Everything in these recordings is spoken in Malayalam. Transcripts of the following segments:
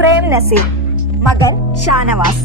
പ്രേം നസീർ, മകൻ ഷാനവാസ്.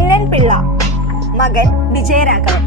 NN പിള്ള, മകൻ വിജയരാഘവൻ.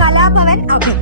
കലാഭവൻ അഭി,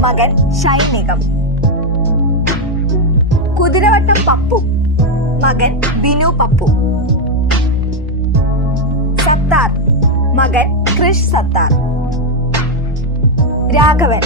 മകൻ ഷൈൻ നിഗം. കുതിരവട്ടം പപ്പു, മകൻ ബിനു പപ്പു. സത്താർ, മകൻ ക്രിഷ് സത്താർ. രാഘവൻ,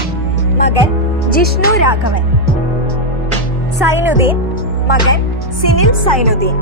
മകൻ ജിഷ്ണു രാഘവൻ. സൈനുദ്ദീൻ, മകൻ സിനിൽ സൈനുദ്ദീൻ.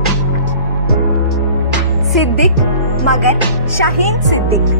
സിദ്ദിഖ്, മകൻ ഷഹീൻ സിദ്ദിഖ്.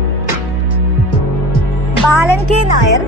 ബാലൻ കെ നായർ,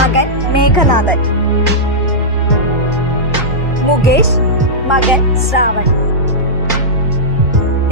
മകൻ മേഘനാഥൻ. മുകേഷ്, മകൻ ശ്രാവൺ.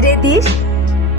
രതീഷ്,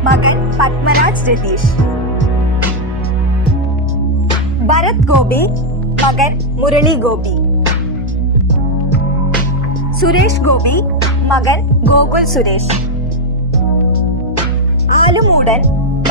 മകൻ പത്മരാജ് രതീഷ്. ഭരത് ഗോപി, മകൻ മുരളി ഗോപി. സുരേഷ് ഗോപി, മകൻ ഗോകുൽ സുരേഷ്. ആലുമൂടൻ,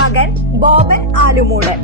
മകൻ ബോബൻ ആലുമൂടൻ.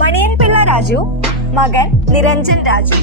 മണിയൻ പിള്ള രാജു, മകൻ നിരഞ്ജൻ രാജു.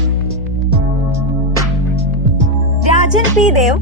രാജൻ പി ദേവ്,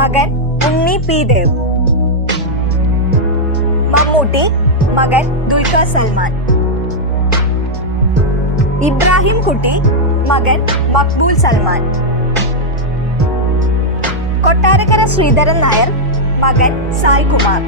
മകൻ ഉണ്ണി പി ദേവ്. മമ്മൂട്ടി, മകൻ ദുൽഖർ സൽമാൻ. ഇബ്രാഹിം കുട്ടി, മകൻ മക്ബൂൽ സൽമാൻ. കൊട്ടാരക്കര ശ്രീധരൻ നായർ, മകൻ സായ് കുമാർ.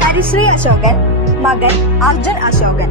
ഹരിശ്രീ അശോകൻ, മകൻ അർജുൻ അശോകൻ.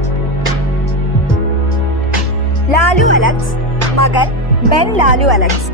ലാലു അലക്സ്, മകൻ ബെൻ ലാലു അലക്സ്.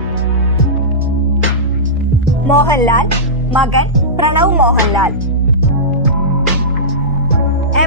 മോഹൻലാൽ, മകൻ പ്രണവ് മോഹൻലാൽ.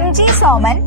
MG സോമൻ,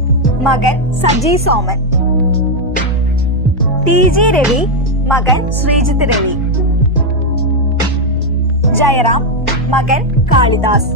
മകൻ സജി സോമൻ. TG രവി, മകൻ ശ്രീജിത്ത് രവി. ജയറാം, മകൻ കാളിദാസ്.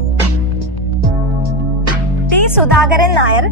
T സുധാകരൻ നായർ,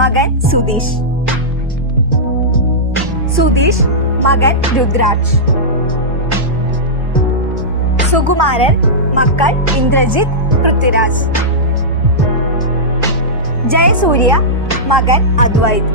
മകൻ സുധീഷ്. സുധീഷ്, മകൻ രുദ്രാജ്. സുകുമാരൻ, മക്കൾ ഇന്ദ്രജിത്ത്, പൃഥ്വിരാജ്. ജയസൂര്യ, മകൻ അദ്വൈത്.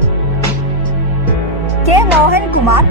K മോഹൻകുമാർ,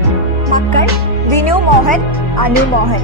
മക്കൾ വിനു മോഹൻ, അനു മോഹൻ.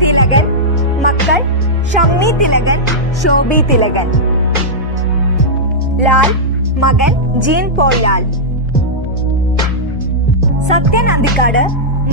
തിലകൻ, മക്കൾ ഷമ്മി തിലകൻ, ശോഭി തിലകൻ. ലാൽ, മകൻ ജീൻ പോൾ ലാൽ. സത്യൻ അന്തിക്കാട്,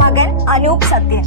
മകൻ അനൂപ് സത്യൻ.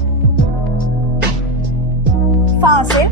ഫാസിൽ,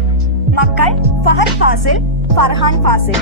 മക്കൾ ഫഹദ് ഫാസിൽ, ഫർഹാൻ ഫാസിൽ.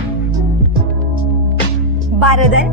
ഭരതൻ,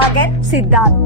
മകൻ സിദ്ധാർത്ഥ്.